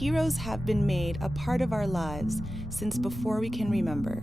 heroes have been made a part of our lives since before we can remember.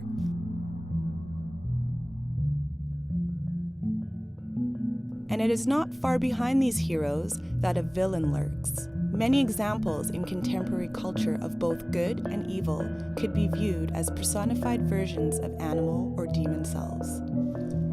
And it is not far behind these heroes that a villain lurks. Many examples in contemporary culture of both good and evil could be viewed as personified versions of animal or demon selves.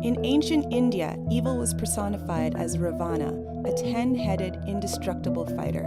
In ancient India, evil was personified as Ravana, a 10-headed, indestructible fighter.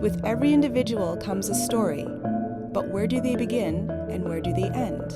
With every individual comes a story, but where do they begin and where do they end?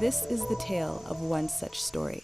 This is the tale of one such story.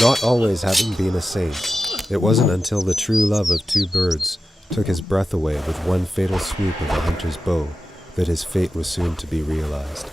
Not always having been a saint, it wasn't until the true love of two birds took his breath away with one fatal swoop of a hunter's bow that his fate was soon to be realized.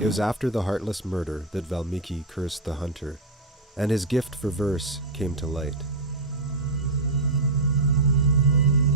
It was after the heartless murder that Valmiki cursed the hunter, and his gift for verse came to light.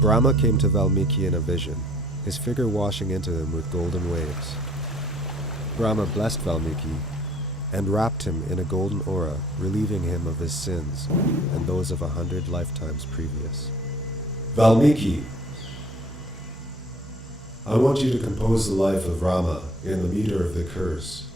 Brahma came to Valmiki in a vision, his figure washing into him with golden waves. Brahma blessed Valmiki and wrapped him in a golden aura, relieving him of his sins and those of 100 lifetimes previous. Valmiki, I want you to compose the life of Rama in the meter of the curse.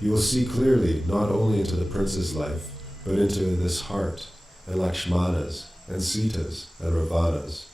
You will see clearly not only into the prince's life, but into this heart, and Lakshmana's, and Sita's, and Ravana's.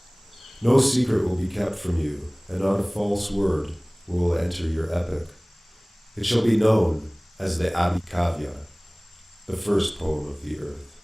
No secret will be kept from you, and not a false word will enter your epic. It shall be known as the Adi Kavya, the first poem of the earth.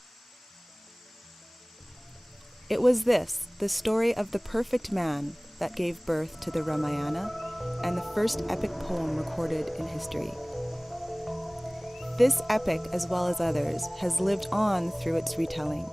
It was this, the story of the perfect man, that gave birth to the Ramayana and the first epic poem recorded in history. This epic, as well as others, has lived on through its retelling.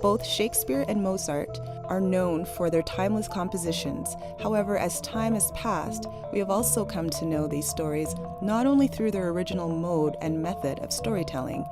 Both Shakespeare and Mozart are known for their timeless compositions. However, as time has passed, we have also come to know these stories not only through their original mode and method of storytelling,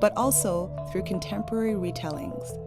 but also through contemporary retellings.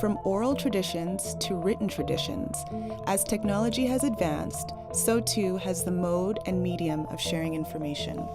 From oral traditions to written traditions, as technology has advanced, so too has the mode and medium of sharing information.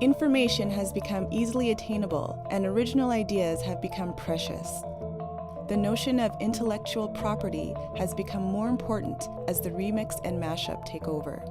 Information has become easily attainable, and original ideas have become precious. The notion of intellectual property has become more important as the remix and mashup take over.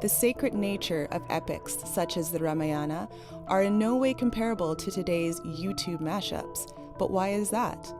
The sacred nature of epics such as the Ramayana are in no way comparable to today's YouTube mashups. But why is that?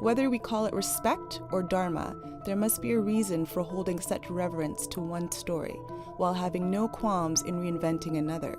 Whether we call it respect or Dharma, there must be a reason for holding such reverence to one story, while having no qualms in reinventing another.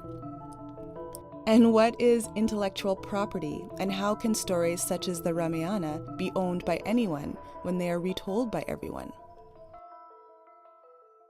And what is intellectual property, and how can stories such as the Ramayana be owned by anyone when they are retold by everyone?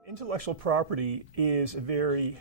Intellectual property is a very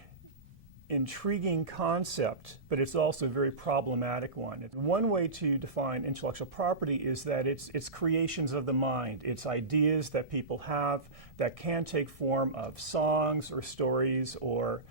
intriguing concept, but it's also a very problematic one. One way to define intellectual property is that it's creations of the mind. It's ideas that people have that can take form of songs or stories or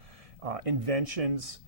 inventions.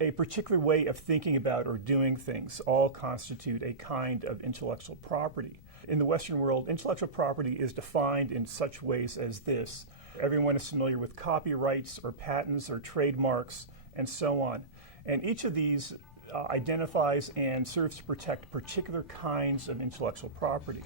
A particular way of thinking about or doing things all constitute a kind of intellectual property. In the Western world, intellectual property is defined in such ways as this. Everyone is familiar with copyrights or patents or trademarks and so on. And each of these identifies and serves to protect particular kinds of intellectual property.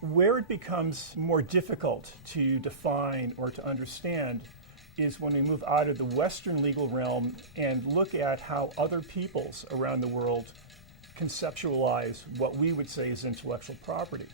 Where it becomes more difficult to define or to understand is when we move out of the Western legal realm and look at how other peoples around the world conceptualize what we would say is intellectual property.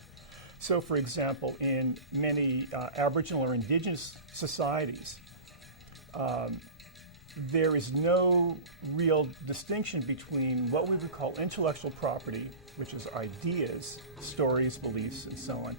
So, for example, in many Aboriginal or Indigenous societies, there is no real distinction between what we would call intellectual property, which is ideas, stories, beliefs, and so on,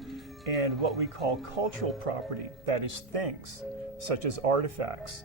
and what we call cultural property, that is things, such as artifacts.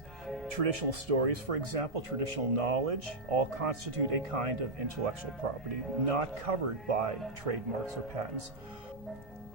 Traditional stories, for example, traditional knowledge, all constitute a kind of intellectual property not covered by trademarks or patents.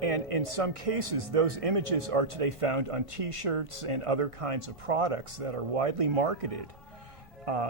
And in some cases, those images are today found on t-shirts and other kinds of products that are widely marketed,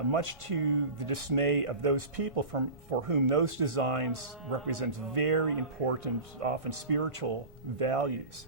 much to the dismay of those people for whom those designs represent very important, often spiritual values.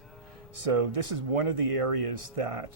So this is one of the areas that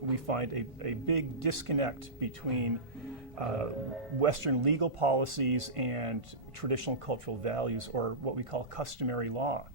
we find a big disconnect between Western legal policies and traditional cultural values, or what we call customary law.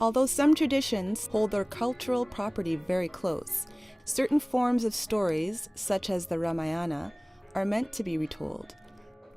Although some traditions hold their cultural property very close, certain forms of stories, such as the Ramayana, are meant to be retold.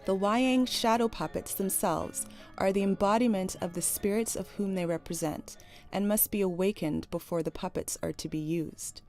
The Wayang shadow puppets themselves are the embodiment of the spirits of whom they represent, and must be awakened before the puppets are to be used.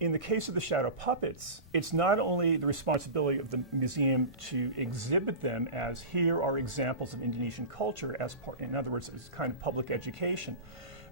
In the case of the shadow puppets, it's not only the responsibility of the museum to exhibit them as here are examples of Indonesian culture, as part, in other words, as kind of public education,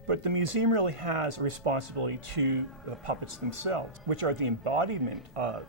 but the museum really has a responsibility to the puppets themselves, which are the embodiment of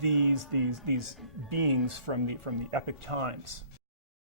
these beings from the epic times.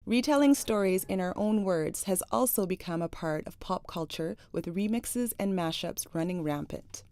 Retelling stories in our own words has also become a part of pop culture, with remixes and mashups running rampant.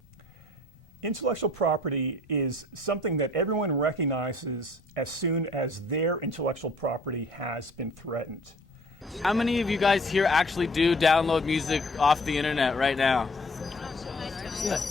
Intellectual property is something that everyone recognizes as soon as their intellectual property has been threatened. How many of you guys here actually do download music off the internet right now?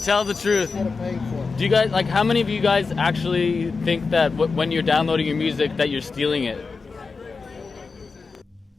Tell the truth. Do you guys, how many of you guys actually think that when you're downloading your music that you're stealing it?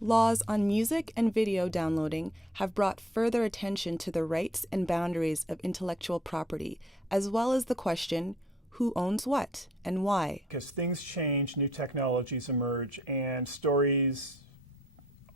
Laws on music and video downloading have brought further attention to the rights and boundaries of intellectual property, as well as the question, who owns what and why? Because things change, new technologies emerge, and stories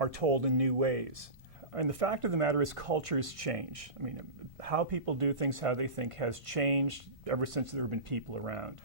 are told in new ways. And the fact of the matter is cultures change. I mean, how people do things, how they think has changed ever since there have been people around.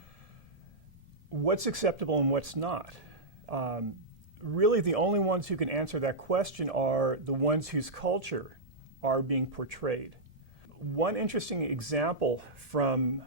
What's acceptable and what's not? Really, the only ones who can answer that question are the ones whose culture are being portrayed. One interesting example from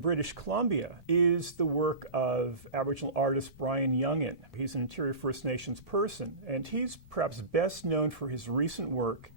British Columbia is the work of Aboriginal artist Brian Youngin. He's an Interior First Nations person, and he's perhaps best known for his recent work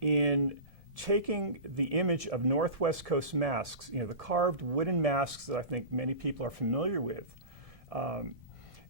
in taking the image of Northwest Coast masks, the carved wooden masks that I think many people are familiar with,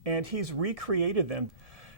and he's recreated them.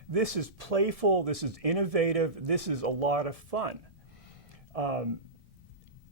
This is playful, this is innovative, this is a lot of fun.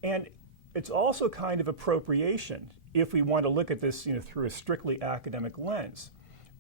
And it's also kind of appropriation if we want to look at this through a strictly academic lens.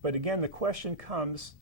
But again, the question comes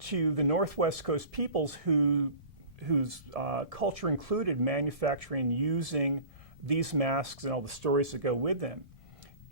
to the Northwest Coast peoples whose culture included manufacturing and using these masks and all the stories that go with them.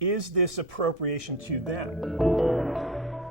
Is this appropriation to them?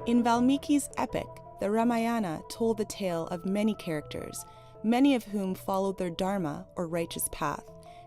In Valmiki's epic, the Ramayana told the tale of many characters, many of whom followed their Dharma, or righteous path,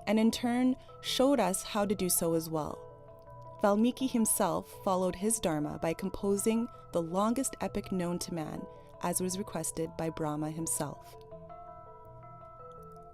and in turn showed us how to do so as well. Valmiki himself followed his Dharma by composing the longest epic known to man, as was requested by Brahma himself.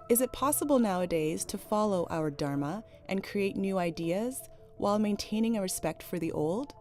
Is it possible nowadays to follow our Dharma and create new ideas while maintaining a respect for the old?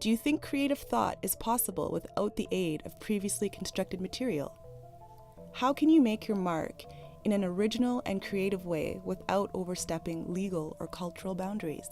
Do you think creative thought is possible without the aid of previously constructed material? How can you make your mark in an original and creative way without overstepping legal or cultural boundaries?